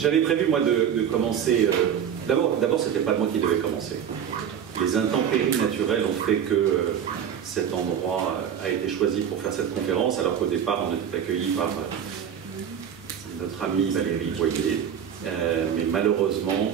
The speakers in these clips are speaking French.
J'avais prévu, moi, de commencer... D'abord, c'était pas moi qui devais commencer. Les intempéries naturelles ont fait que cet endroit a été choisi pour faire cette conférence, alors qu'au départ, on était accueillis par notre amie Valérie Boyer. Mais malheureusement,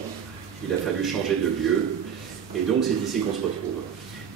il a fallu changer de lieu. Et donc, c'est ici qu'on se retrouve.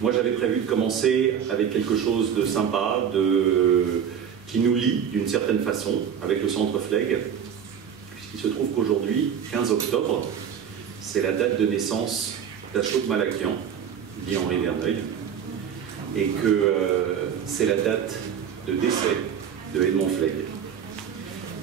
Moi, j'avais prévu de commencer avec quelque chose de sympa, qui nous lie d'une certaine façon avec le Centre Flegg, puisqu'il se trouve qu'aujourd'hui, 15 octobre, c'est la date de naissance d'Ashok Malakian, dit Henri Verneuil, et que c'est la date de décès de Edmond Flegg.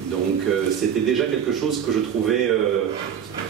Donc c'était déjà quelque chose que je trouvais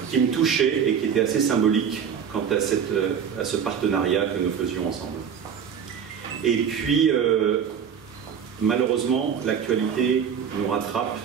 qui me touchait et qui était assez symbolique quant à ce partenariat que nous faisions ensemble. Et puis, malheureusement, l'actualité nous rattrape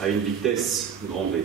à une vitesse grand V.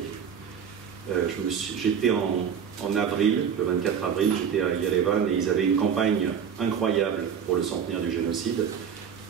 J'étais en avril, le 24 avril, j'étais à Yerevan et ils avaient une campagne incroyable pour le centenaire du génocide.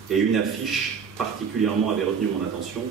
Et une affiche particulièrement avait retenu mon attention,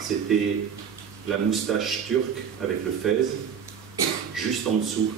c'était la moustache turque avec le fez. Juste en dessous,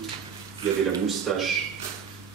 il y avait la moustache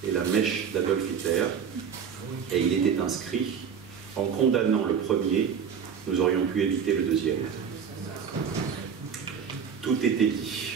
et la mèche d'Adolf Hitler. Et il était inscrit, en condamnant le premier, nous aurions pu éviter le deuxième. Tout était dit.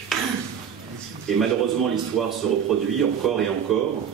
Et malheureusement, l'histoire se reproduit encore et encore.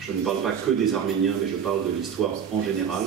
Je ne parle pas que des Arméniens, mais je parle de l'histoire en général.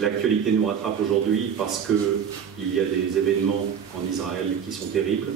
L'actualité nous rattrape aujourd'hui parce qu'il y a des événements en Israël qui sont terribles,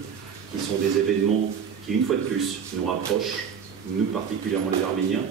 qui sont des événements qui, une fois de plus, nous rapprochent, nous particulièrement les Arméniens,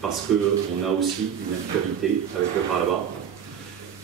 parce qu'on a aussi une actualité avec le Karabakh.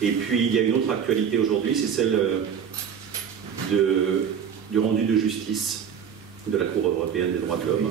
Et puis, il y a une autre actualité aujourd'hui, c'est celle du rendu de justice de la Cour européenne des droits de l'homme,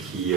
qui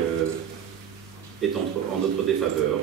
est en notre défaveur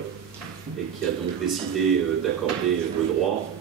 et qui a donc décidé d'accorder le droit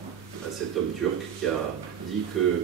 à cet homme turc qui a dit que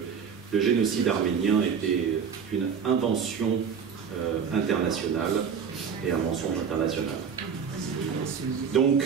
le génocide arménien était une invention internationale et un mensonge international. Donc,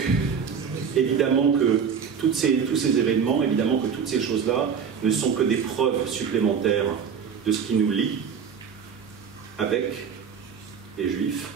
évidemment que tous ces événements, évidemment que toutes ces choses-là ne sont que des preuves supplémentaires de ce qui nous lie avec les Juifs.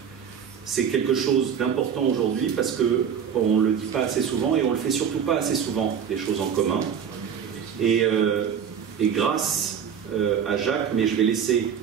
C'est quelque chose d'important aujourd'hui parce qu'on ne le dit pas assez souvent et on ne le fait surtout pas assez souvent, des choses en commun. Et grâce à Jacques, mais je vais laisser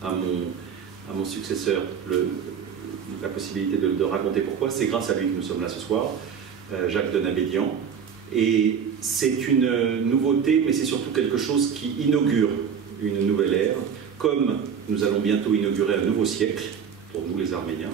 à mon successeur la possibilité de raconter pourquoi, c'est grâce à lui que nous sommes là ce soir, Jacques Denabédian. Et c'est une nouveauté, mais c'est surtout quelque chose qui inaugure une nouvelle ère, comme nous allons bientôt inaugurer un nouveau siècle, pour nous les Arméniens,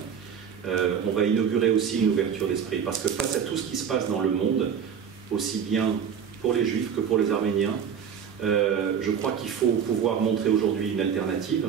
on va inaugurer aussi une ouverture d'esprit, parce que face à tout ce qui se passe dans le monde, aussi bien pour les Juifs que pour les Arméniens, je crois qu'il faut pouvoir montrer aujourd'hui une alternative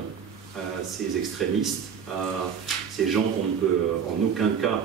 à ces extrémistes, à ces gens qu'on ne peut en aucun cas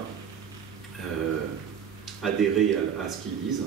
adhérer à ce qu'ils disent.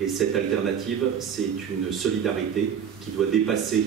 Et cette alternative, c'est une solidarité qui doit dépasser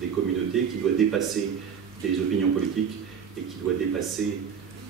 des communautés, qui doit dépasser des opinions politiques et qui doit dépasser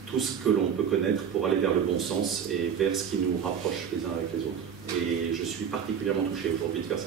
tout ce que l'on peut connaître pour aller vers le bon sens et vers ce qui nous rapproche les uns avec les autres. Et je suis particulièrement touché aujourd'hui de faire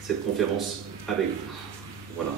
cette conférence avec vous. Voilà.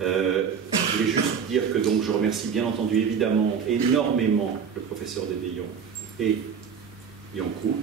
Je voulais juste dire que donc je remercie bien entendu évidemment énormément le professeur Deveillon et Yankou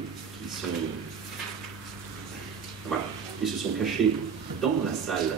qui se sont cachés dans la salle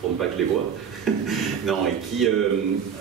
pour ne pas que je les voie. Non, et qui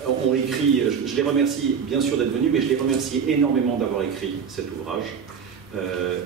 ont écrit, je les remercie bien sûr d'être venus, mais je les remercie énormément d'avoir écrit cet ouvrage,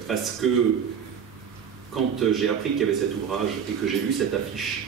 parce que quand j'ai appris qu'il y avait cet ouvrage et que j'ai lu cette affiche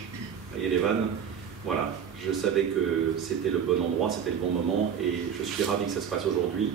à Yerevan, voilà, je savais que c'était le bon endroit, c'était le bon moment, et je suis ravi que ça se passe aujourd'hui,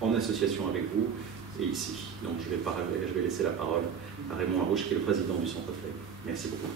en association avec vous, et ici. Donc je vais laisser la parole à Raymond Harouche, qui est le président du Centre Flegg. Merci beaucoup.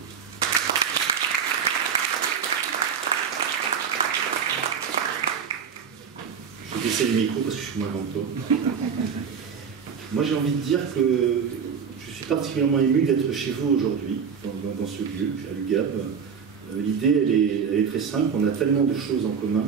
Je vais baisser le micro parce que je suis moins grand que toi. Moi j'ai envie de dire que je suis particulièrement ému d'être chez vous aujourd'hui, dans ce lieu, à l'UGAB. L'idée, elle est très simple, on a tellement de choses en commun,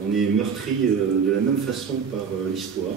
on est meurtris de la même façon par l'histoire.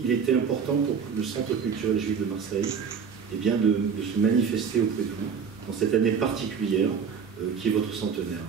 Il était important pour le Centre culturel juif de Marseille de se manifester auprès de vous dans cette année particulière qui est votre centenaire.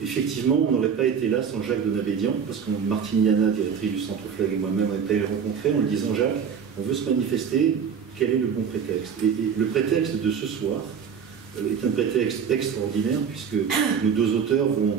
Effectivement, on n'aurait pas été là sans Jacques de Nabédian, parce que Martiniana, directrice du Centre Flegg, et moi-même, on a été rencontrés en lui disant: Jacques, on veut se manifester, quel est le bon prétexte? Et le prétexte de ce soir est un prétexte extraordinaire, puisque nos deux auteurs vont,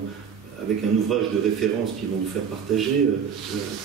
avec un ouvrage de référence qu'ils vont nous faire partager,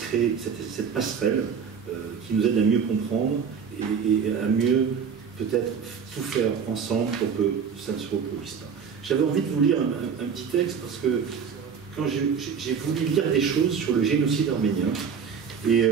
créer cette passerelle qui nous aide à mieux comprendre et à mieux peut-être tout faire ensemble pour que ça ne se reproduise pas. J'avais envie de vous lire un petit texte parce que quand j'ai voulu lire des choses sur le génocide arménien, et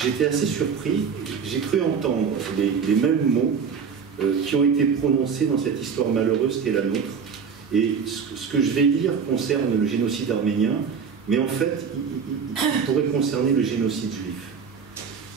j'étais assez surpris, j'ai cru entendre les mêmes mots qui ont été prononcés dans cette histoire malheureuse qu'est la nôtre. Et ce que je vais lire concerne le génocide arménien, mais en fait, il pourrait concerner le génocide juif.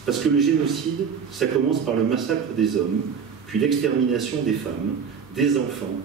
Parce que le génocide, ça commence par le massacre des hommes, puis l'extermination des femmes, des enfants,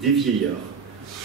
des vieillards.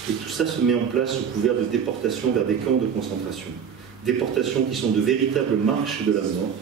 Et tout ça se met en place sous couvert de déportations vers des camps de concentration. Déportations qui sont de véritables marches de la mort,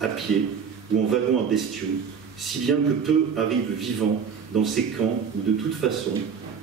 à pied ou en wagons à bestiaux, si bien que peu arrivent vivants dans ces camps où de toute façon,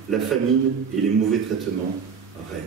la famine et les mauvais traitements règnent.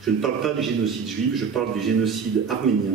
Je ne parle pas du génocide juif, je parle du génocide arménien,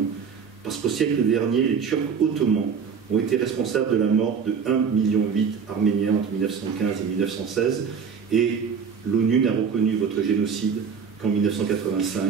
parce qu'au siècle dernier, les Turcs ottomans ont été responsables de la mort de 1,8 million d'Arméniens entre 1915 et 1916, et l'ONU n'a reconnu votre génocide qu'en 1985.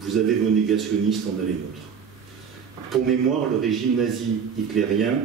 Vous avez vos négationnistes, on a les nôtres. Pour mémoire, le régime nazi hitlérien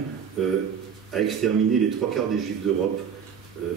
a exterminé les 3/4 des Juifs d'Europe,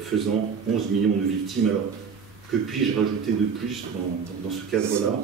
faisant 11 millions de victimes. Alors, que puis-je rajouter de plus dans ce cadre-là?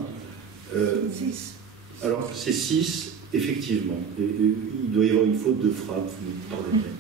Alors, c'est 6, effectivement. Il doit y avoir une faute de frappe, vous me pardonnerez.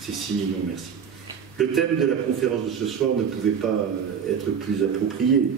C'est 6 millions, merci. Le thème de la conférence de ce soir ne pouvait pas être plus approprié.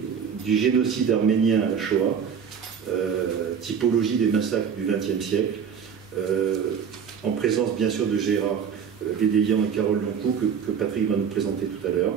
Du génocide arménien à la Shoah, typologie des massacres du XXe siècle, en présence bien sûr de Gérard Védéian et Carole Loncoux, que Patrick va nous présenter tout à l'heure.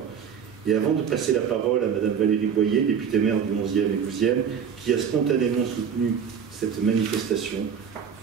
Et avant de passer la parole à Madame Valérie Boyer, députée maire du 11e et 12e, qui a spontanément soutenu cette manifestation,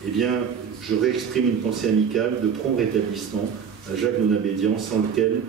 eh bien, je réexprime une pensée amicale de prompt rétablissement à Jacques de Nabédian, sans lequel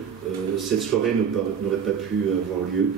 cette soirée n'aurait pas pu avoir lieu.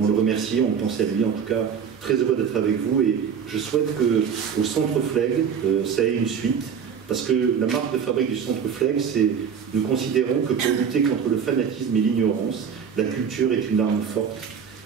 On le remercie, on pensait à lui, en tout cas, très heureux d'être avec vous, et je souhaite qu'au Centre Flegg, ça ait une suite, parce que la marque de fabrique du Centre Flegg, c'est nous considérons que pour lutter contre le fanatisme et l'ignorance, la culture est une arme forte,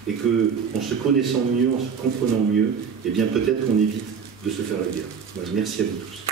et qu'en se connaissant mieux, en se comprenant mieux, eh bien peut-être qu'on évite de se faire la guerre. Voilà, merci à vous tous.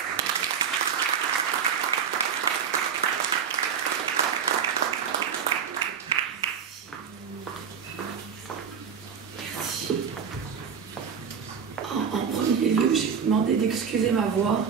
En premier lieu, je vais vous demander d'excuser ma voix.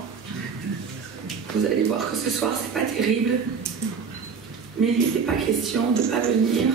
Vous allez voir que ce soir, c'est pas terrible. Mais il n'était pas question de ne pas venir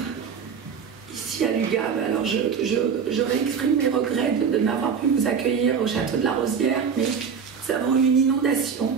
ici à l'UGAB. Alors je réexprime mes regrets de n'avoir pu vous accueillir au château de la Rosière, mais nous avons eu une inondation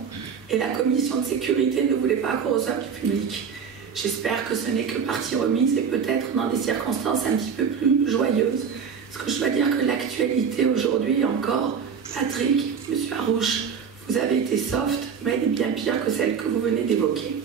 et la commission de sécurité ne voulait pas qu'on reçoive du public. J'espère que ce n'est que partie remise et peut-être dans des circonstances un petit peu plus joyeuses. Parce que je dois dire que l'actualité aujourd'hui encore, Patrick, M. Harouche, vous avez été soft, mais elle est bien pire que celle que vous venez d'évoquer.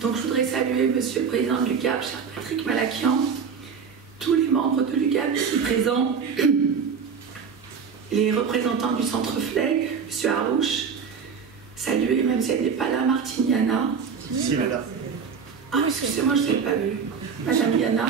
Donc je voudrais saluer Monsieur le Président de l'UGAB, cher Patrick Malakian, tous les membres de l'UGAB ici présents, les représentants du Centre Flegg, M. Harouche, saluer, même si elle n'est pas là, Martiniana. Si, elle est là. Ah, excusez-moi, je ne l'ai pas vue. Madame Yana.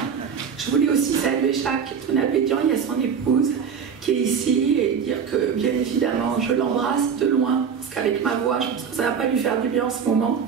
Je voulais aussi saluer Jacques de Nabédian, il y a son épouse qui est ici, et dire que, bien évidemment, je l'embrasse de loin, parce qu'avec ma voix, je pense que ça ne va pas lui faire du bien en ce moment.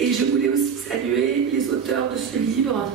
Et je voulais aussi saluer les auteurs de ce livre,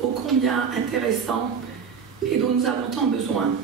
ô combien intéressant, et dont nous avons tant besoin.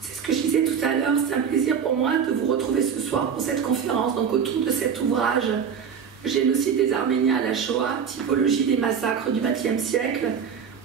C'est ce que je disais tout à l'heure, c'est un plaisir pour moi de vous retrouver ce soir pour cette conférence, donc autour de cet ouvrage « Génocide des Arméniens à la Shoah, typologie des massacres du XXe siècle »,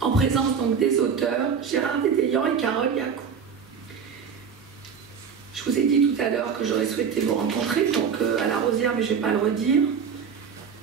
en présence donc des auteurs Gérard Védéian et Carole Loncoux. Je vous ai dit tout à l'heure que j'aurais souhaité vous rencontrer, donc à la Rosière, mais je ne vais pas le redire.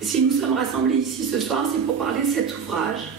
Si nous sommes rassemblés ici ce soir, c'est pour parler de cet ouvrage.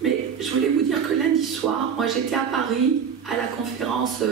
Mais je voulais vous dire que lundi soir, moi j'étais à Paris à la conférence,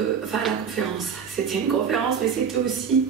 c'était une conférence, mais c'était aussi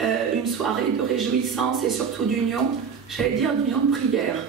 une soirée de réjouissance et surtout d'union, j'allais dire d'union de prière,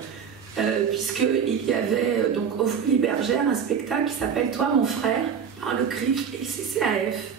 puisqu'il y avait donc aux Folies Bergères un spectacle qui s'appelle « Toi mon frère » par le CRIF et le CCAF.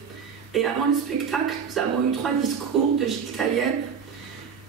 Et avant le spectacle, nous avons eu 3 discours de Gilles Taïeb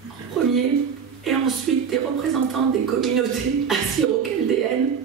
en premier, et ensuite des représentants des communautés assyro-chaldéennes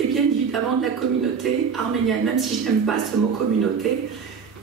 et bien évidemment de la communauté arménienne, même si je n'aime pas ce mot communauté,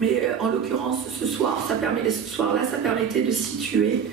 mais en l'occurrence ce soir-là, ça permettait de situer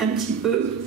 un petit peu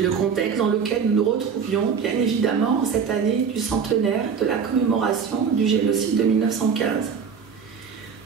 le contexte dans lequel nous nous retrouvions, bien évidemment, en cette année du centenaire de la commémoration du génocide de 1915.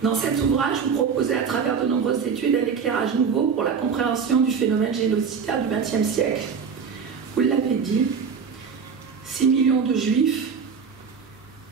Dans cet ouvrage, vous proposez à travers de nombreuses études un éclairage nouveau pour la compréhension du phénomène génocidaire du XXe siècle. Vous l'avez dit, 6 millions de juifs,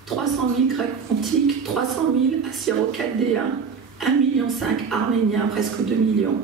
300 000 grecs pontiques, 300 000 assyro-chaldéens, 1,5 million arméniens, presque 2 millions.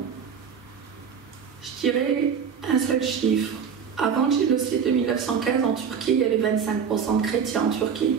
Je dirais un seul chiffre. Avant le génocide de 1915 en Turquie, il y avait 25% de chrétiens en Turquie.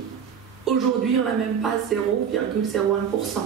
Aujourd'hui, on n'a même pas 0,01%.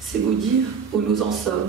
C'est vous dire où nous en sommes.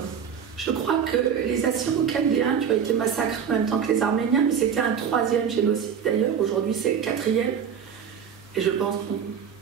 Je crois que les Assyro-Chaldéens qui ont été massacrés en même temps que les Arméniens, mais c'était un 3e génocide d'ailleurs, aujourd'hui c'est le 4e. Et je pense que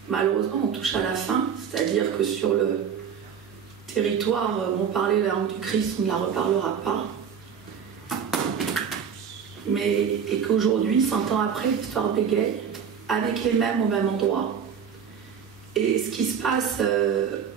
malheureusement on touche à la fin, c'est-à-dire que sur le territoire où on parlait la langue du Christ, on ne la reparlera pas. Et qu'aujourd'hui, 100 ans après, l'histoire bégaye, avec les mêmes au même endroit. Et ce qui se passe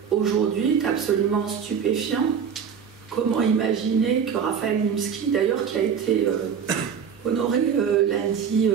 aujourd'hui est absolument stupéfiant. Comment imaginer que Raphaël Nimski, d'ailleurs, qui a été honoré lundi,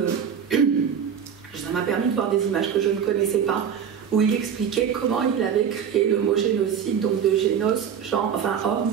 ça m'a permis de voir des images que je ne connaissais pas, où il expliquait comment il avait créé le mot génocide, donc de génos, genre, enfin homme,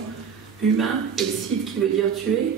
humain, et cide qui veut dire tuer.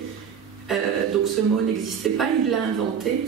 Donc ce mot n'existait pas, il l'a inventé.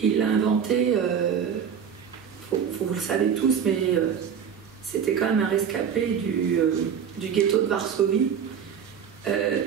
Il l'a inventé, vous le savez tous, mais c'était quand même un rescapé du ghetto de Varsovie.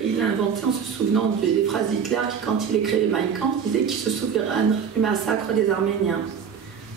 Il l'a inventé en se souvenant des phrases d'Hitler qui, quand il écrivait Mein Kampf, disait qu'il se souviendrait du massacre des Arméniens.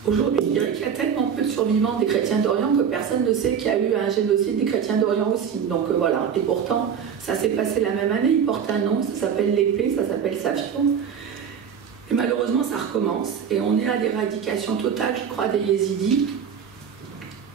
Aujourd'hui, je dirais qu'il y a tellement peu de survivants des chrétiens d'Orient que personne ne sait qu'il y a eu un génocide des chrétiens d'Orient aussi. Donc voilà, et pourtant, ça s'est passé la même année, il porte un nom, ça s'appelle l'épée, ça s'appelle Safion. Et malheureusement, ça recommence. Et on est à l'éradication totale, je crois, des Yézidis,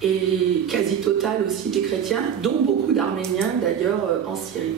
et quasi totale aussi des chrétiens, dont beaucoup d'Arméniens d'ailleurs en Syrie.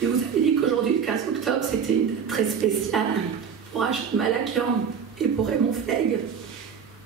Et vous avez dit qu'aujourd'hui, le 15 octobre, c'était une date très spéciale pour Achmed Malakian et pour Raymond Flegg.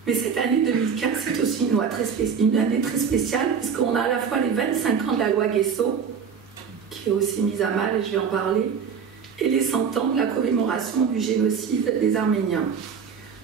Mais cette année 2015, c'est aussi une année très spéciale, puisqu'on a à la fois les 25 ans de la loi Guesso, qui est aussi mise à mal, et je vais en parler, et les 100 ans de la commémoration du génocide des Arméniens.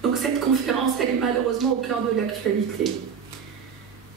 Donc cette conférence, elle est malheureusement au cœur de l'actualité.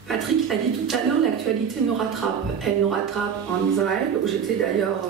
Patrick l'a dit tout à l'heure, l'actualité nous rattrape. Elle nous rattrape en Israël, où j'étais d'ailleurs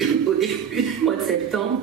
au début du mois de septembre.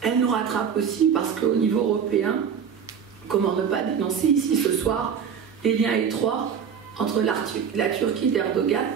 Elle nous rattrape aussi parce qu'au niveau européen, comment ne pas dénoncer ici ce soir les liens étroits entre la Turquie d'Erdogan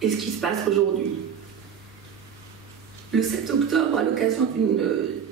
et ce qui se passe aujourd'hui. Le 7 octobre, à l'occasion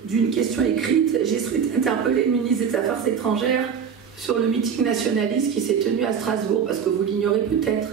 d'une question écrite, j'ai souhaité interpeller le ministre des Affaires étrangères sur le meeting nationaliste qui s'est tenu à Strasbourg, parce que vous l'ignorez peut-être,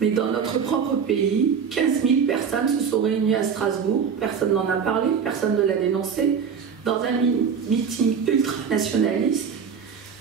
mais dans notre propre pays, 15 000 personnes se sont réunies à Strasbourg, personne n'en a parlé, personne ne l'a dénoncé, dans un meeting ultra-nationaliste,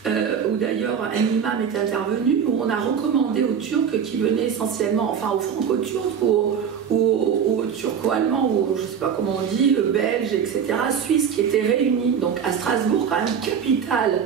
où d'ailleurs un imam était intervenu, où on a recommandé aux Turcs qui venaient essentiellement, enfin aux Franco-Turcs, ou aux Turco-Allemands, ou je ne sais pas comment on dit, Belges, etc., Suisses, qui étaient réunis, donc à Strasbourg, quand même capitale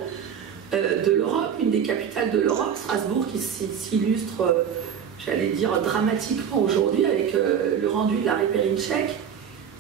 de l'Europe, une des capitales de l'Europe, Strasbourg, qui s'illustre, j'allais dire, dramatiquement aujourd'hui avec le rendu de l'arrêt Perinček,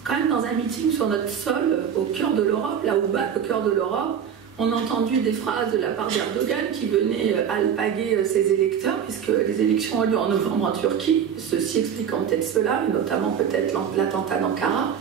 quand même dans un meeting sur notre sol, au cœur de l'Europe, là où bas, au cœur de l'Europe, on a entendu des phrases de la part d'Erdogan qui venait alpaguer ses électeurs, puisque les élections ont lieu en novembre en Turquie, ceci expliquant peut-être cela, et notamment peut-être l'attentat d'Ankara,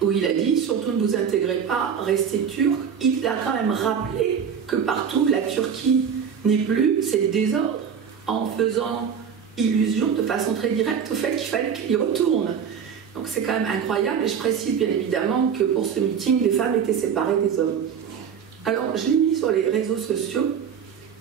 où il a dit « surtout ne vous intégrez pas, restez turcs ». Il a quand même rappelé que partout la Turquie n'est plus, c'est le désordre, en faisant illusion de façon très directe au fait qu'il fallait qu'il y retourne. Donc c'est quand même incroyable, et je précise bien évidemment que pour ce meeting, les femmes étaient séparées des hommes. Alors je l'ai mis sur les réseaux sociaux,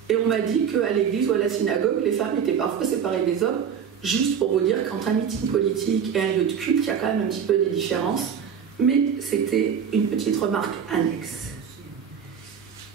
et on m'a dit qu'à l'église ou à la synagogue, les femmes étaient parfois séparées des hommes, juste pour vous dire qu'entre un meeting politique et un lieu de culte, il y a quand même un petit peu des différences, mais c'était une petite remarque annexe.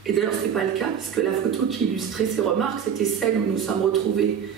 Et d'ailleurs, ce n'est pas le cas, puisque la photo qui illustrait ces remarques, c'était celle où nous sommes retrouvés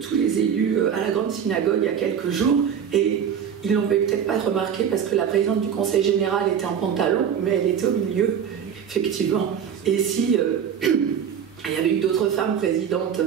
tous les élus à la grande synagogue il y a quelques jours, et ils ne l'ont peut-être pas remarqué parce que la présidente du conseil général était en pantalon, mais elle était au milieu, effectivement. Et si il y avait eu d'autres femmes présidentes,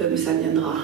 mais ça viendra,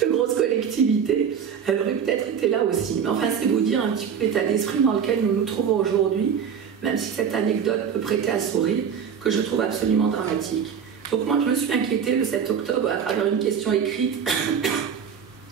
de grosses collectivités, elle aurait peut-être été là aussi. Mais enfin, c'est vous dire un petit peu l'état d'esprit dans lequel nous nous trouvons aujourd'hui, même si cette anecdote peut prêter à sourire, que je trouve absolument dramatique. Donc moi, je me suis inquiétée le 7 octobre à travers une question écrite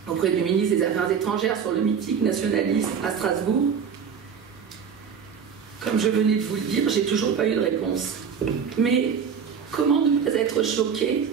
auprès du ministre des Affaires étrangères sur le meeting nationaliste à Strasbourg. Comme je venais de vous le dire, j'ai toujours pas eu de réponse. Mais comment ne pas être choqué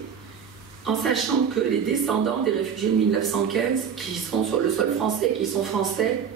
en sachant que les descendants des réfugiés de 1915, qui sont sur le sol français, qui sont français,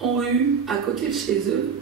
ont eu à côté de chez eux,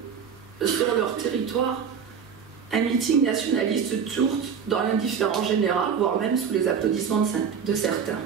sur leur territoire, un meeting nationaliste turc dans l'indifférence générale, voire même sous les applaudissements de certains.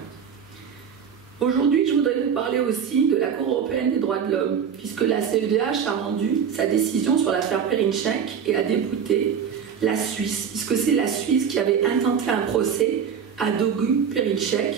Aujourd'hui, je voudrais vous parler aussi de la Cour européenne des droits de l'homme, puisque la CEDH a rendu sa décision sur l'affaire Perinček et a débouté la Suisse, puisque c'est la Suisse qui avait intenté un procès à Dogu Perinček,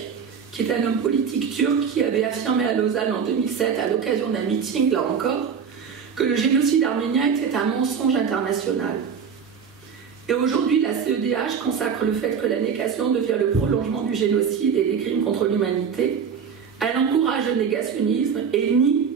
qui est un homme politique turc qui avait affirmé à Lausanne en 2007, à l'occasion d'un meeting, là encore, que le génocide arménien était un mensonge international. Et aujourd'hui, la CEDH consacre le fait que la négation devient le prolongement du génocide et des crimes contre l'humanité. Elle encourage le négationnisme et nie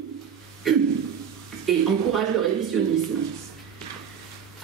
et encourage le révisionnisme.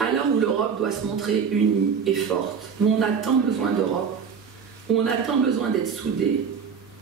À l'heure où l'Europe doit se montrer unie et forte, où on a tant besoin d'Europe, où on a tant besoin d'être soudés,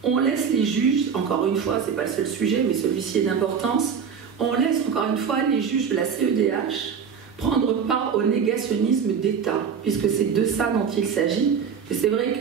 on laisse les juges, encore une fois, ce n'est pas le seul sujet, mais celui-ci est d'importance, on laisse encore une fois les juges de la CEDH prendre part au négationnisme d'État, puisque c'est de ça dont il s'agit. Et c'est vrai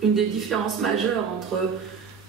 qu'une des différences majeures entre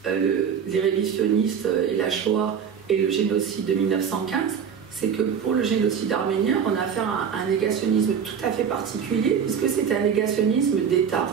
les révisionnistes et la Shoah et le génocide de 1915, c'est que pour le génocide arménien, on a affaire à un négationnisme tout à fait particulier, puisque c'est un négationnisme d'État.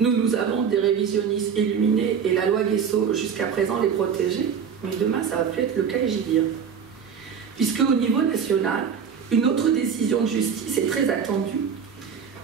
Nous avons des révisionnistes illuminés et la loi Guesso jusqu'à présent les protégeait, mais demain ça va plus être le cas et j'y viens. Puisque au niveau national, une autre décision de justice est très attendue.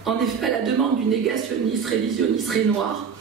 En effet, à la demande du négationniste révisionniste Renoir,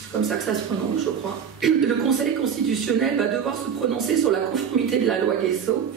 c'est comme ça que ça se prononce, je crois, le Conseil constitutionnel va devoir se prononcer sur la conformité de la loi Guesso,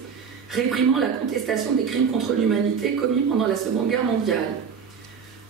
réprimant la contestation des crimes contre l'humanité commis pendant la Seconde Guerre mondiale.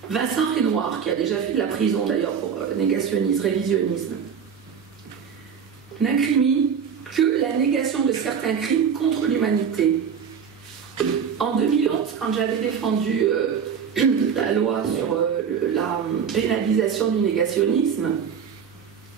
Vincent Renoir, qui a déjà fait de la prison d'ailleurs pour négationnisme, révisionnisme, n'incrimine que la négation de certains crimes contre l'humanité. En 2011, quand j'avais défendu la loi sur la pénalisation du négationnisme,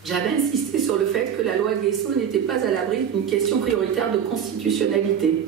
j'avais insisté sur le fait que la loi Guesso n'était pas à l'abri d'une question prioritaire de constitutionnalité.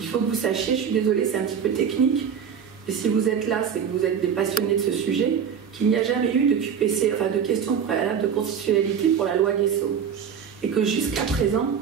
Il faut que vous sachiez, je suis désolée, c'est un petit peu technique, mais si vous êtes là, c'est que vous êtes des passionnés de ce sujet, qu'il n'y a jamais eu de QPC, enfin de question préalable de constitutionnalité pour la loi Guesso. Et que jusqu'à présent,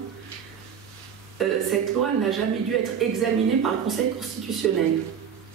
cette loi n'a jamais dû être examinée par le Conseil constitutionnel.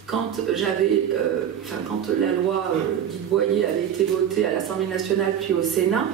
Quand la loi dite Boyer avait été votée à l'Assemblée nationale puis au Sénat,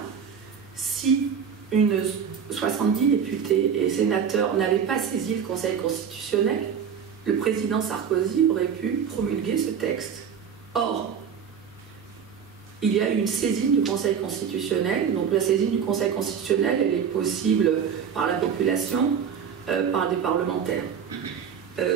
si 70 députés et sénateurs n'avaient pas saisi le Conseil constitutionnel, le président Sarkozy aurait pu promulguer ce texte. Or, il y a eu une saisine du Conseil constitutionnel, donc la saisine du Conseil constitutionnel, elle est possible par la population, par des parlementaires,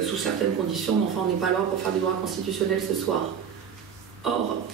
sous certaines conditions, mais enfin on n'est pas là pour faire des droits constitutionnels ce soir. Or,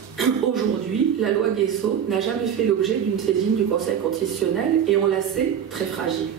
aujourd'hui, la loi Guesso n'a jamais fait l'objet d'une saisine du Conseil constitutionnel et on la sait très fragile.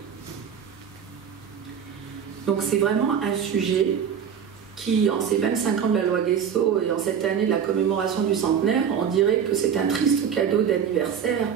Donc c'est vraiment un sujet qui, en ces 25 ans de la loi Guesso et en cette année de la commémoration du centenaire, on dirait que c'est un triste cadeau d'anniversaire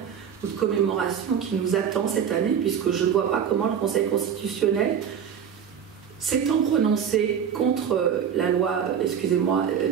ou de commémoration qui nous attend cette année, puisque je ne vois pas comment le Conseil constitutionnel, s'étant prononcé contre la loi,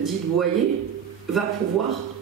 dite Boyer, va pouvoir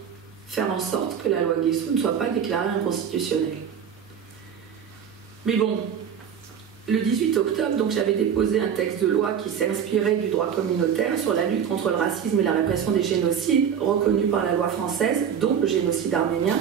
faire en sorte que la loi Guesso ne soit pas déclarée inconstitutionnelle. Mais bon, le 18 octobre, donc j'avais déposé un texte de loi qui s'inspirait du droit communautaire sur la lutte contre le racisme et la répression des génocides reconnus par la loi française, dont le génocide arménien.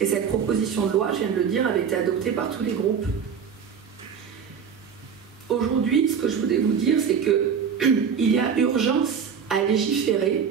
Et cette proposition de loi, je viens de le dire, avait été adoptée par tous les groupes. Aujourd'hui, ce que je voulais vous dire, c'est qu'il y a urgence à légiférer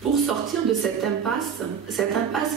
pour sortir de cette impasse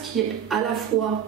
qui à la fois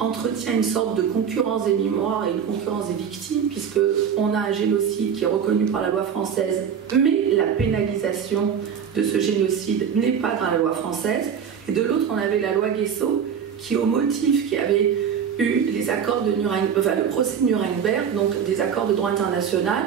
entretient une sorte de concurrence des mémoires et une concurrence des victimes, puisqu'on a un génocide qui est reconnu par la loi française, mais la pénalisation de ce génocide n'est pas dans la loi française. Et de l'autre, on avait la loi Guessot, qui au motif qui avait eu les accords de Nuremberg, enfin le procès de Nuremberg, donc des accords de droit international,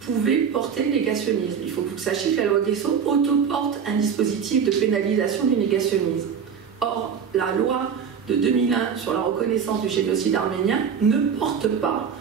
pouvait porter le négationnisme. Il faut que vous sachiez que la loi Guessot autoporte un dispositif de pénalisation du négationnisme. Or, la loi de 2001 sur la reconnaissance du génocide arménien ne porte pas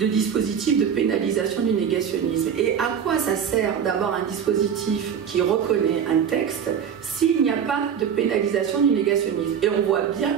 de dispositif de pénalisation du négationnisme. Et à quoi ça sert d'avoir un dispositif qui reconnaît un texte s'il n'y a pas de pénalisation du négationnisme? Et on voit bien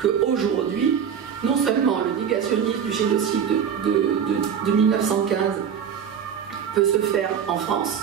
qu'aujourd'hui, non seulement le négationnisme du génocide de 1915 peut se faire en France,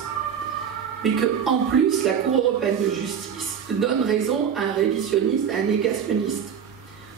mais qu'en plus, la Cour européenne de justice donne raison à un révisionniste, à un négationniste.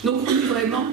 Donc on est vraiment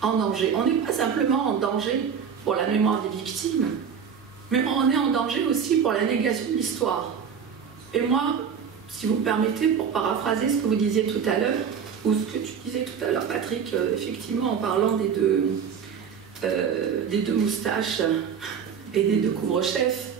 en danger. On n'est pas simplement en danger pour la mémoire des victimes, mais on est en danger aussi pour la négation de l'histoire. Et moi, si vous me permettez, pour paraphraser ce que vous disiez tout à l'heure, ou ce que tu disais tout à l'heure, Patrick, effectivement, en parlant des deux moustaches et des deux couvre-chefs,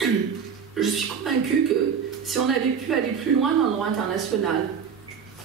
je suis convaincue que si on avait pu aller plus loin dans le droit international,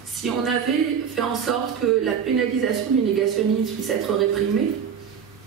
si on avait fait en sorte que la pénalisation du négationnisme puisse être réprimée,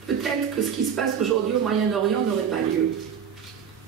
peut-être que ce qui se passe aujourd'hui au Moyen-Orient n'aurait pas lieu.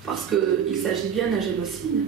Parce qu'il s'agit bien d'un génocide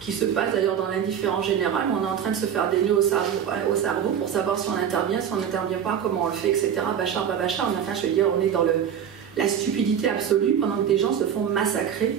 qui se passe d'ailleurs dans l'indifférence générale. On est en train de se faire des nœuds au cerveau pour savoir si on intervient, si on n'intervient pas, comment on le fait, etc. Bachar, pas Bachar, mais enfin, je veux dire, on est dans la stupidité absolue pendant que des gens se font massacrer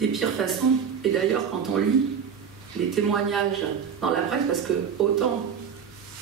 des pires façons. Et d'ailleurs, quand on lit les témoignages dans la presse, parce que autant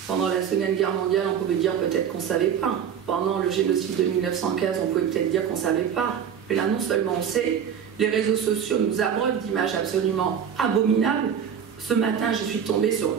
pendant la Seconde Guerre mondiale, on pouvait dire peut-être qu'on ne savait pas. Pendant le génocide de 1915, on pouvait peut-être dire qu'on ne savait pas. Mais là, non seulement on sait, les réseaux sociaux nous abreuvent d'images absolument abominables. Ce matin, je suis tombée sur,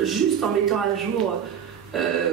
juste en mettant à jour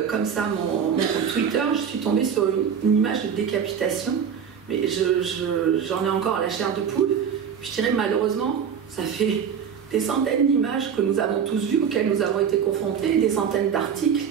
comme ça mon Twitter, je suis tombée sur une image de décapitation. Mais j'en ai encore à la chair de poule. Je dirais malheureusement, ça fait des centaines d'images que nous avons tous vues, auxquelles nous avons été confrontés, des centaines d'articles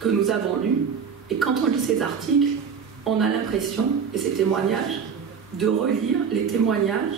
que nous avons lus. Et quand on lit ces articles, on a l'impression, et ces témoignages, de relire les témoignages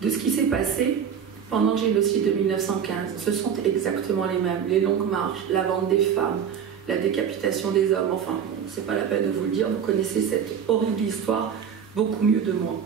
de ce qui s'est passé pendant le génocide de 1915. Ce sont exactement les mêmes. Les longues marches, la vente des femmes, la décapitation des hommes. Enfin, c'est pas la peine de vous le dire, vous connaissez cette horrible histoire beaucoup mieux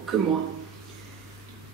que moi.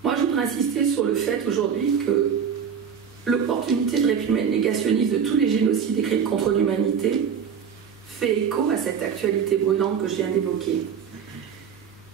Moi, je voudrais insister sur le fait aujourd'hui que l'opportunité de réprimer le négationnisme de tous les génocides et crimes contre l'humanité fait écho à cette actualité brûlante que je viens d'évoquer.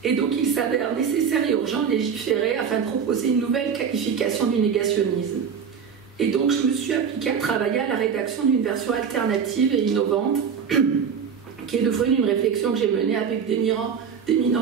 Et donc, il s'avère nécessaire et urgent de légiférer afin de proposer une nouvelle qualification du négationnisme. Et donc, je me suis appliquée à travailler à la rédaction d'une version alternative et innovante qui est devenue une réflexion que j'ai menée avec d'éminents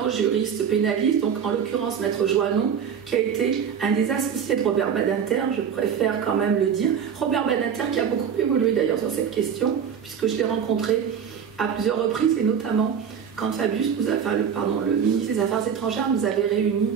juristes pénalistes, donc en l'occurrence Maître Joannon, qui a été un des associés de Robert Badinter, je préfère quand même le dire. Robert Badinter qui a beaucoup évolué d'ailleurs sur cette question, puisque je l'ai rencontré à plusieurs reprises, et notamment quand le ministre des Affaires étrangères nous avait réunis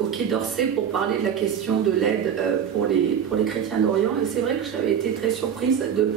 au Quai d'Orsay pour parler de la question de l'aide pour les chrétiens d'Orient. Et c'est vrai que j'avais été très surprise de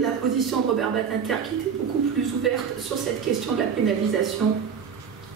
la position de Robert Badinter, qui était beaucoup plus ouverte sur cette question de la pénalisation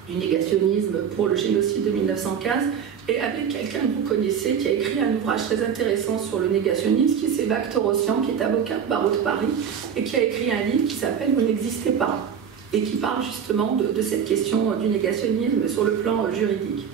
du négationnisme pour le génocide de 1915, et avec quelqu'un que vous connaissez qui a écrit un ouvrage très intéressant sur le négationnisme, qui est Sévac Torossian, qui est avocat au barreau de Paris, et qui a écrit un livre qui s'appelle « Vous n'existez pas », et qui parle justement de cette question du négationnisme sur le plan juridique.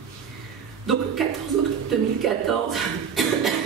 Donc le 14 octobre 2014,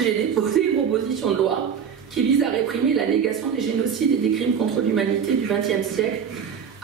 j'ai déposé une proposition de loi qui vise à réprimer la négation des génocides et des crimes contre l'humanité du XXe siècle,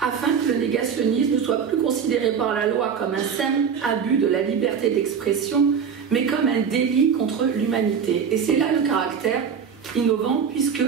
afin que le négationnisme ne soit plus considéré par la loi comme un simple abus de la liberté d'expression, mais comme un délit contre l'humanité. Et c'est là le caractère innovant, puisque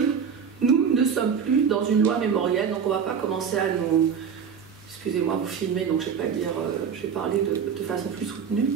nous ne sommes plus dans une loi mémorielle, donc on ne va pas commencer à nous... Excusez-moi, vous filmez, donc je ne vais pas dire, je vais parler de façon plus soutenue.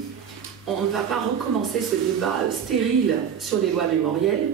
On ne va pas recommencer ce débat stérile sur les lois mémorielles,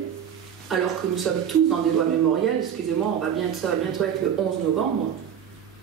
alors que nous sommes tous dans des lois mémorielles, excusez-moi, ça va bientôt être le 11 novembre,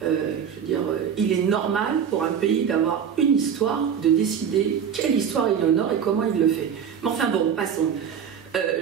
je veux dire, il est normal pour un pays d'avoir une histoire, de décider quelle histoire il honore et comment il le fait. Mais enfin bon, passons.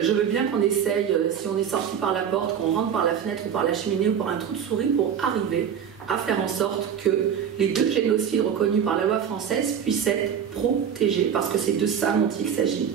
Je veux bien qu'on essaye, si on est sorti par la porte, qu'on rentre par la fenêtre ou par la cheminée ou par un trou de souris pour arriver à faire en sorte que les 2 génocides reconnus par la loi française puissent être protégés, parce que c'est de ça dont il s'agit.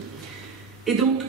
Et donc,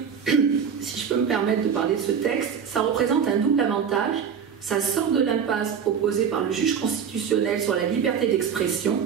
si je peux me permettre de parler de ce texte, ça représente un double avantage. Ça sort de l'impasse proposée par le juge constitutionnel sur la liberté d'expression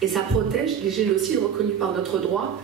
et ça protège les génocides reconnus par notre droit.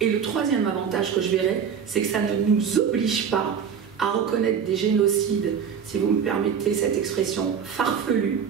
Et le troisième avantage que je verrai, c'est que ça ne nous oblige pas à reconnaître des génocides, si vous me permettez cette expression, farfelue,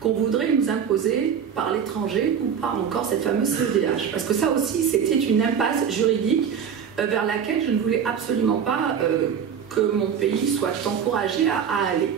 qu'on voudrait nous imposer par l'étranger ou par encore cette fameuse CEDH. Parce que ça aussi, c'était une impasse juridique vers laquelle je ne voulais absolument pas que mon pays soit encouragé à aller.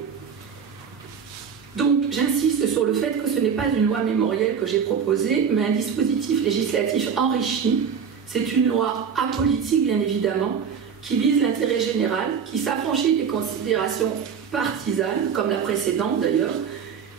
Donc j'insiste sur le fait que ce n'est pas une loi mémorielle que j'ai proposée, mais un dispositif législatif enrichi. C'est une loi apolitique, bien évidemment, qui vise l'intérêt général, qui s'affranchit des considérations partisanes, comme la précédente d'ailleurs.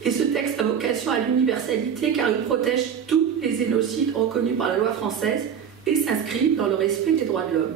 Et ce texte a vocation à l'universalité car il protège tous les génocides reconnus par la loi française et s'inscrit dans le respect des droits de l'homme.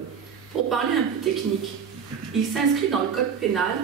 Pour parler un peu technique, il s'inscrit dans le code pénal,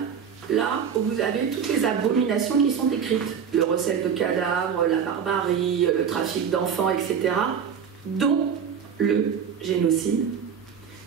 là où vous avez toutes les abominations qui sont décrites, le recel de cadavres, la barbarie, le trafic d'enfants, etc., dont le génocide.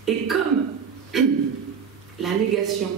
Et comme la négation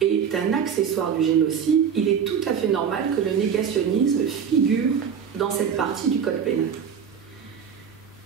est un accessoire du génocide, il est tout à fait normal que le négationnisme figure dans cette partie du code pénal.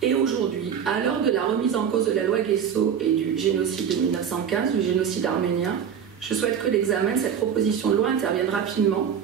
Et aujourd'hui, à l'heure de la remise en cause de la loi Guesso et du génocide de 1915, du génocide arménien, je souhaite que l'examen de cette proposition de loi intervienne rapidement,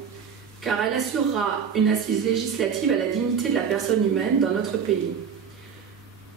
car elle assurera une assise législative à la dignité de la personne humaine dans notre pays.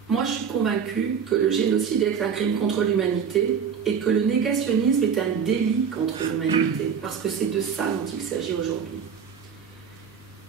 Moi, je suis convaincue que le génocide est un crime contre l'humanité et que le négationnisme est un délit contre l'humanité, parce que c'est de ça dont il s'agit aujourd'hui.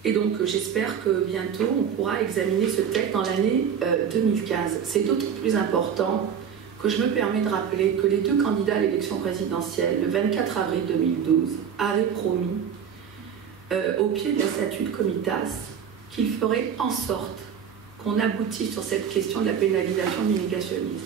Et donc, j'espère que bientôt, on pourra examiner ce texte dans l'année 2015. C'est d'autant plus important que je me permets de rappeler que les 2 candidats à l'élection présidentielle, le 24 avril 2012, avaient promis, au pied de la statue de Comitas, qu'ils feraient en sorte qu'on aboutisse sur cette question de la pénalisation du négationnisme.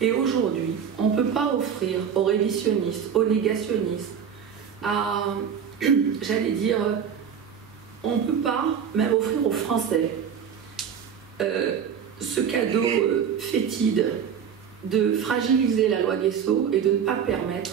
Et aujourd'hui, on ne peut pas offrir aux révisionnistes, aux négationnistes, j'allais dire, on ne peut pas même offrir aux Français ce cadeau fétide de fragiliser la loi Guesso et de ne pas permettre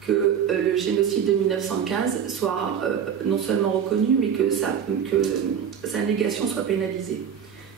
que le génocide de 1915 soit non seulement reconnu, mais que sa négation soit pénalisée.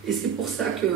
Et c'est pour ça que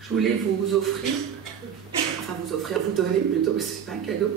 je voulais vous offrir, vous donner plutôt, c'est pas un cadeau,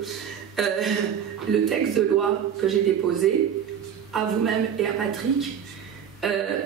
le texte de loi que j'ai déposé, à vous-même et à Patrick,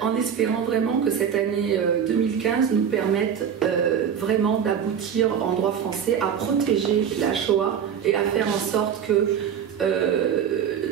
en espérant vraiment que cette année 2015 nous permette vraiment d'aboutir en droit français à protéger la Shoah et à faire en sorte que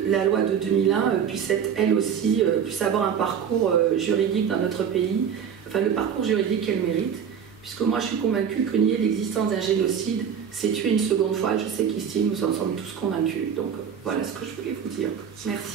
la loi de 2001 puisse être elle aussi, puisse avoir un parcours juridique dans notre pays, enfin le parcours juridique qu'elle mérite, puisque moi je suis convaincue que nier l'existence d'un génocide, c'est tuer une seconde fois. Je sais qu'ici nous en sommes tous convaincus. Donc voilà ce que je voulais vous dire. Merci.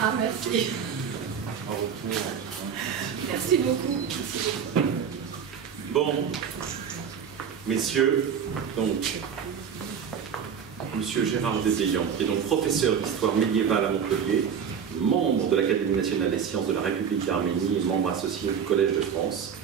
Ah, merci. Merci beaucoup. Bon, messieurs, donc, monsieur Gérard Desélian, qui est donc professeur d'histoire médiévale à Montpellier, membre de l'Académie nationale des sciences de la République d'Arménie et membre associé du Collège de France,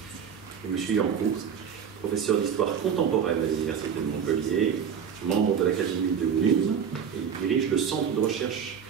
et monsieur Yankou, professeur d'histoire contemporaine à l'Université de Montpellier, membre de l'Académie de Nîmes, et il dirige le Centre de recherche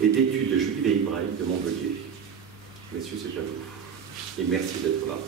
et d'études juives et hébraïques de Montpellier. Messieurs, c'est à vous. Et merci d'être là.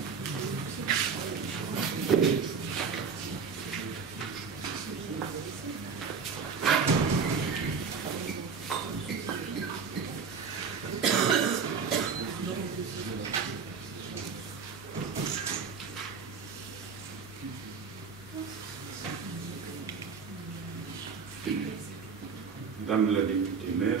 Madame la députée maire,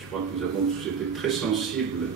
je crois que nous avons tous été très sensibles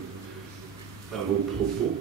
à vos propos.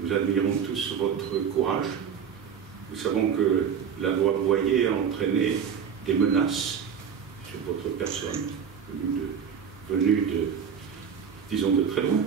Nous admirons tous votre courage. Nous savons que la loi Boyer a entraîné des menaces sur votre personne, venue de, disons, de très loin.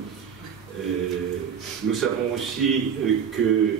Nous savons aussi que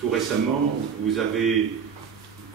tout récemment, vous avez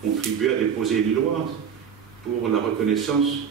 contribué à déposer une loi pour la reconnaissance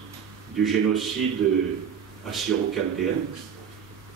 du génocide assyro-chaldéen.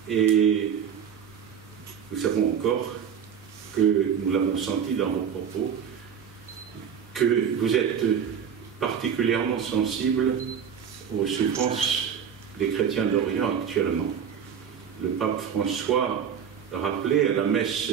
Et nous savons encore que, nous l'avons senti dans vos propos, que vous êtes particulièrement sensible aux souffrances des chrétiens d'Orient actuellement. Le pape François rappelait à la messe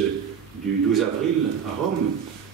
du 12 avril à Rome,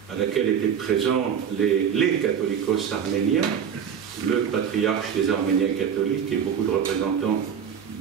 à laquelle étaient présents les catholicos arméniens, le patriarche des Arméniens catholiques et beaucoup de représentants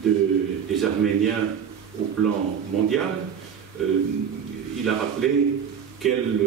des Arméniens au plan mondial. Il a rappelé quelle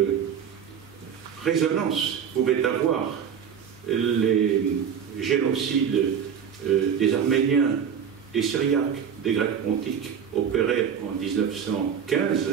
résonance pouvaient avoir les génocides des Arméniens, des Syriaques, des Grecs pontiques opérés en 1915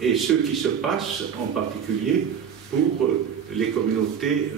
et ceux qui se passent en particulier pour les communautés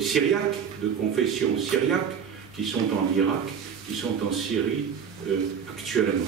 syriaques, de confession syriaque, qui sont en Irak, qui sont en Syrie actuellement.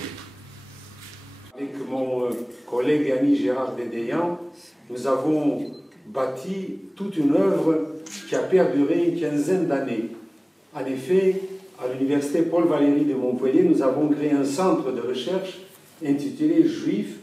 Avec mon collègue et ami Gérard Dédéan, nous avons bâti toute une œuvre qui a perduré une quinzaine d'années. En effet, à l'université Paul Valéry de Montpellier, nous avons créé un centre de recherche intitulé « Juifs,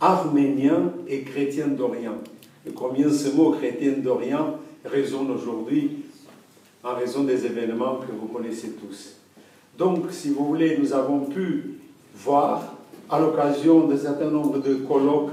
Arméniens et chrétiens d'Orient ». Et combien ce mot « chrétien d'Orient » résonne aujourd'hui en raison des événements que vous connaissez tous. Donc, si vous voulez, nous avons pu voir, à l'occasion d'un certain nombre de colloques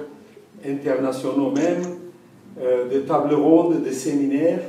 internationaux même, de tables rondes, de séminaires,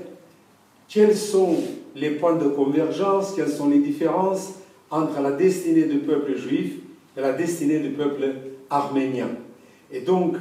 quels sont les points de convergence, quelles sont les différences entre la destinée du peuple juif et la destinée du peuple arménien. Et donc,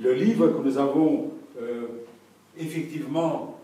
le livre que nous avons effectivement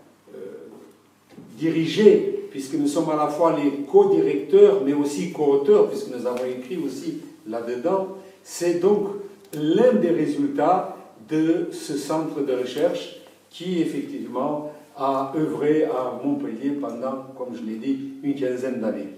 dirigé, puisque nous sommes à la fois les co-directeurs, mais aussi co-auteurs, puisque nous avons écrit aussi là-dedans, c'est donc l'un des résultats de ce centre de recherche qui, effectivement, a œuvré à Montpellier pendant, comme je l'ai dit, une quinzaine d'années.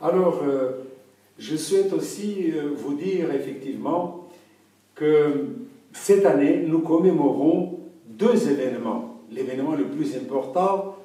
Alors, je souhaite aussi vous dire, effectivement, que cette année, nous commémorons deux événements. L'événement le plus important,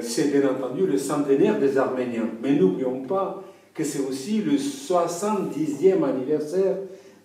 c'est bien entendu le centenaire des Arméniens. Mais n'oublions pas que c'est aussi le 70e anniversaire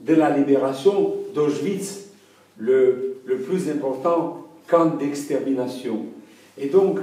de la libération d'Auschwitz, le plus important camp d'extermination. Et donc,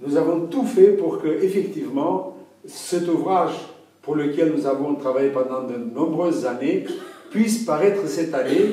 nous avons tout fait pour que, effectivement, cet ouvrage pour lequel nous avons travaillé pendant de nombreuses années puisse paraître cette année.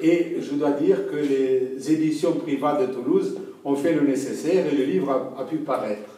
Et je dois dire que les éditions Privat de Toulouse ont fait le nécessaire et le livre a pu paraître.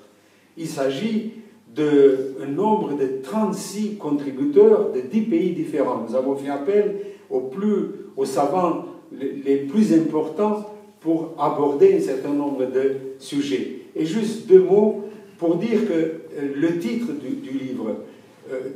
Il s'agit d'un nombre de 36 contributeurs de 10 pays différents. Nous avons fait appel aux savants les plus importants pour aborder un certain nombre de sujets. Et juste deux mots pour dire que le titre du livre,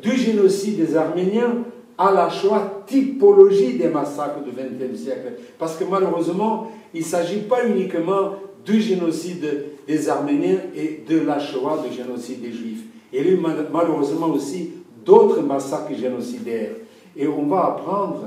du génocide des Arméniens à la Shoah, typologie des massacres du XXe siècle. Parce que malheureusement, il ne s'agit pas uniquement du génocide des Arméniens et de la Shoah, du génocide des Juifs. Il y a eu malheureusement aussi d'autres massacres génocidaires. Et on va apprendre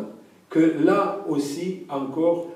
que là aussi, encore,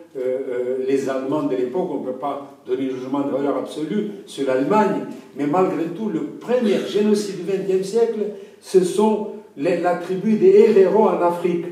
les Allemands de l'époque, on ne peut pas donner un jugement de valeur absolue sur l'Allemagne, mais malgré tout, le premier génocide du XXe siècle, ce sont la tribu des Héréros en Afrique,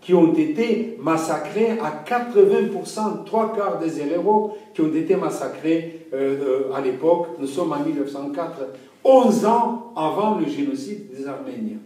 qui ont été massacrés à 80%, 3/4 des Héréros qui ont été massacrés à l'époque. Nous sommes en 1904, 11 ans avant le génocide des Arméniens.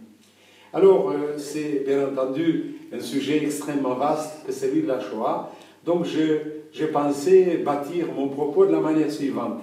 Alors, c'est bien entendu un sujet extrêmement vaste que celui de la Shoah. Donc, j'ai pensé bâtir mon propos de la manière suivante.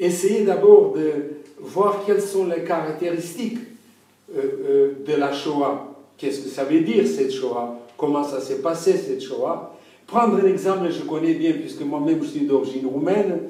Essayez d'abord de voir quelles sont les caractéristiques de la Shoah. Qu'est-ce que ça veut dire, cette Shoah? Comment ça s'est passé, cette Shoah? Prendre un exemple, je connais bien, puisque moi-même je suis d'origine roumaine,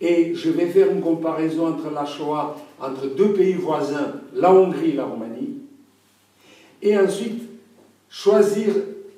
Et je vais faire une comparaison entre la Shoah, entre deux pays voisins, la Hongrie et la Roumanie. Et ensuite, choisir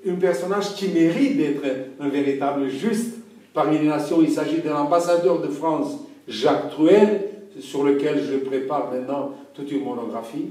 un personnage qui mérite d'être un véritable juste parmi les nations. Il s'agit de l'ambassadeur de France, Jacques Truel, sur lequel je prépare maintenant toute une monographie.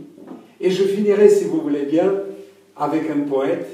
Et je finirai, si vous voulez bien, avec un poète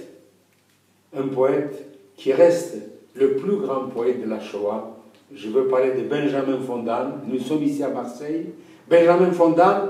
qui reste le plus grand poète de la Shoah. Je veux parler de Benjamin Fondan. Nous sommes ici à Marseille. Benjamin Fondan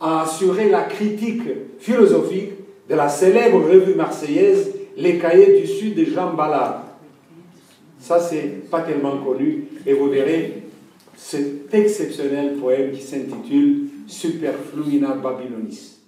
a assuré la critique philosophique de la célèbre revue marseillaise Les Cahiers du Sud de Jean Ballard. Ça, c'est pas tellement connu. Et vous verrez cet exceptionnel poème qui s'intitule Superfluina Babylonis.